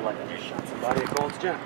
sounded like I just shot somebody at Gold's Gym.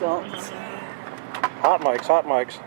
Don't. Hot mics, hot mics.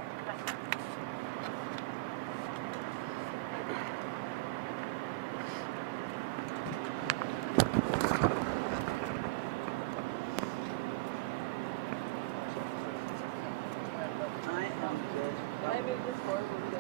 I am good. Can I move this forward a little bit?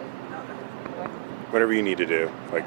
Whatever you need to do, like,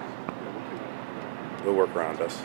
we'll work around us.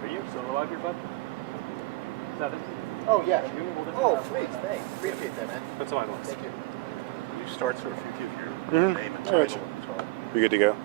Are you still alive here, bud? 7? Oh, yeah. Oh, Please, thanks. Appreciate that, man. That's all I want. Thank you. You start, sir, if you give your name and All right. title. You good to go?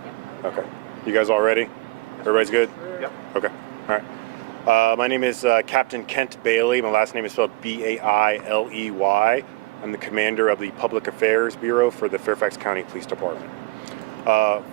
Okay. You guys all ready? Everybody's good? Yep. Okay. All right. My name is Captain Kent Bailey. My last name is spelled Bailey. I'm the commander of the Public Affairs Bureau for the Fairfax County Police Department.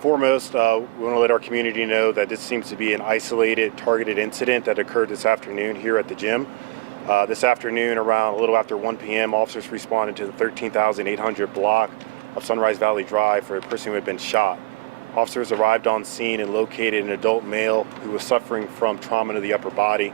Foremost, we want to let our community know that this seems to be an isolated, targeted incident that occurred this afternoon here at the gym. This afternoon, around a little after 1 p.m., officers responded to the 13,800 block of Sunrise Valley Drive for a person who had been shot. Officers arrived on scene and located an adult male who was suffering from trauma to the upper body.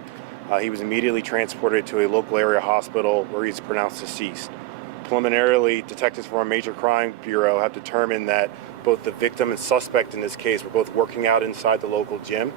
He was immediately transported to a local area hospital where he is pronounced deceased. Preliminarily, detectives from our Major Crime Bureau have determined that both the victim and suspect in this case were both working out inside the local gym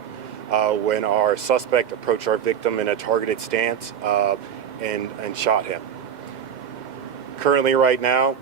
when our suspect approached our victim in a targeted stance and shot him. Currently, right now,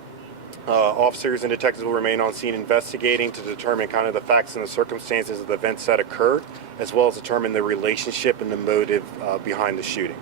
officers and detectives will remain on scene investigating to determine kind of the facts and the circumstances of the events that occurred, as well as determine the relationship and the motive behind the shooting.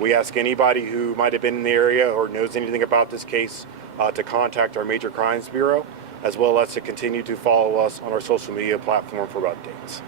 We ask anybody who might have been in the area or knows anything about this case to contact our Major Crimes Bureau, as well as to continue to follow us on our social media platform for updates.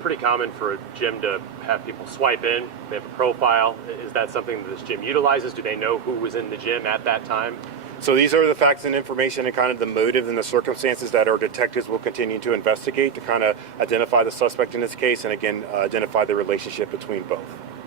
Pretty common for a gym to have people swipe in. They have a profile. Is that something that this gym utilizes? Do they know who was in the gym at that time? So these are the facts and information and kind of the motive and the circumstances that our detectives will continue to investigate to kind of identify the suspect in this case and again identify the relationship between both.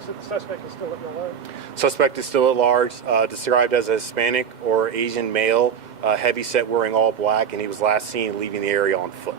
So the suspect is still at large? Suspect is still at large, described as a Hispanic or Asian male, heavy set wearing all black, and he was last seen leaving the area on foot.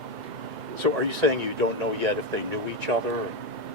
So are you saying you don't know yet if they knew each other? Or?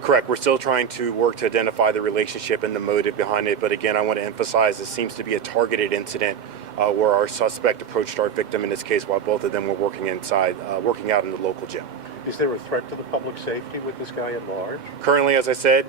Correct. We're still trying to work to identify the relationship and the motive behind it. But again, I want to emphasize this seems to be a targeted incident where our suspect approached our victim in this case while both of them were working out in the local gym. Is there a threat to the public safety with this guy at large? Currently, as I said,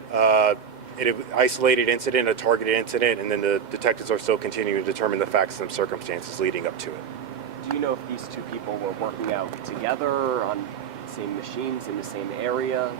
it is an isolated incident, a targeted incident, and then the detectives are still continuing to determine the facts and circumstances leading up to it. Do you know if these two people were working out together on the same machines in the same area?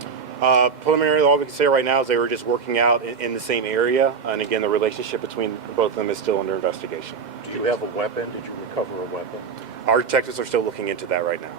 Preliminarily, all we can say right now is they were just working out in the same area, and again, the relationship between both of them is still under investigation. Do you have a weapon? Did you recover a weapon? Our detectives are still looking into that right now.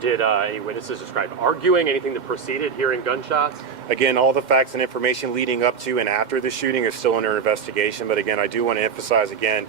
Did any witnesses describe arguing, anything that preceded hearing gunshots? Again, all the facts and information leading up to and after the shooting is still under investigation, but again, I do want to emphasize again,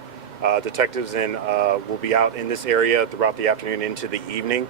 detectives will be out in this area throughout the afternoon into the evening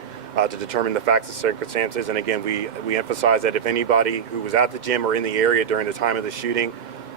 to determine the facts and circumstances. And again, we emphasize that if anybody who was at the gym or in the area during the time of the shooting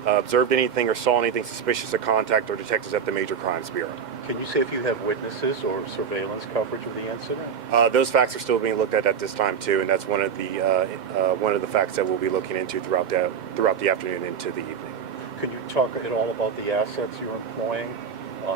observed anything or saw anything suspicious, to contact our detectives at the Major Crimes Bureau. Can you say if you have witnesses or surveillance coverage of the incident? Those facts are still being looked at this time too, and that's one of the facts that we'll be looking into throughout the afternoon into the evening. Can you talk at all about the assets you're employing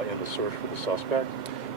in the search for the suspect?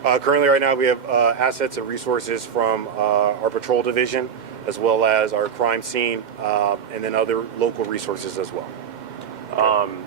Currently, right now, we have assets and resources from our patrol division, as well as our crime scene, and then other local resources as well.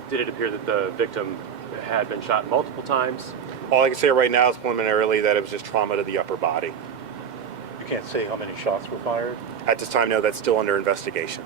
Did it appear that the victim had been shot multiple times? All I can say right now is preliminarily that it was just trauma to the upper body. You can't say how many shots were fired? At this time, no, that's still under investigation.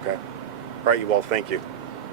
Okay. All right, you all, thank you.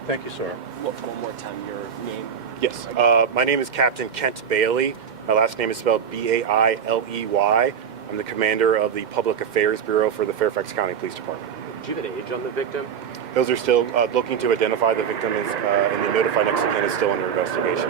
Thank you, sir. One more time, your name? Yes. My name is Captain Kent Bailey. My last name is spelled Bailey. I'm the commander of the Public Affairs Bureau for the Fairfax County Police Department. Do you have an age on the victim? Those are still looking to identify the victim, and the notified next of kin is still under investigation.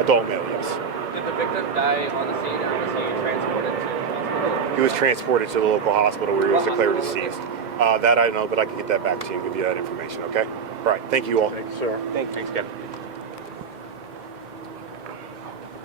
Adult male, yes. Did the victim die on the scene, or was he transported to the hospital? He was transported to the local hospital where he was declared deceased. That I know, but I can get that back to you and give you that information, okay? All right, thank you all. Thanks, sir. Thanks, Kevin.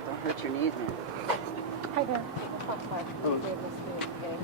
Don't hurt your knees, man. Hi there. We'll talk about the Davis game.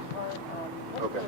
Okay.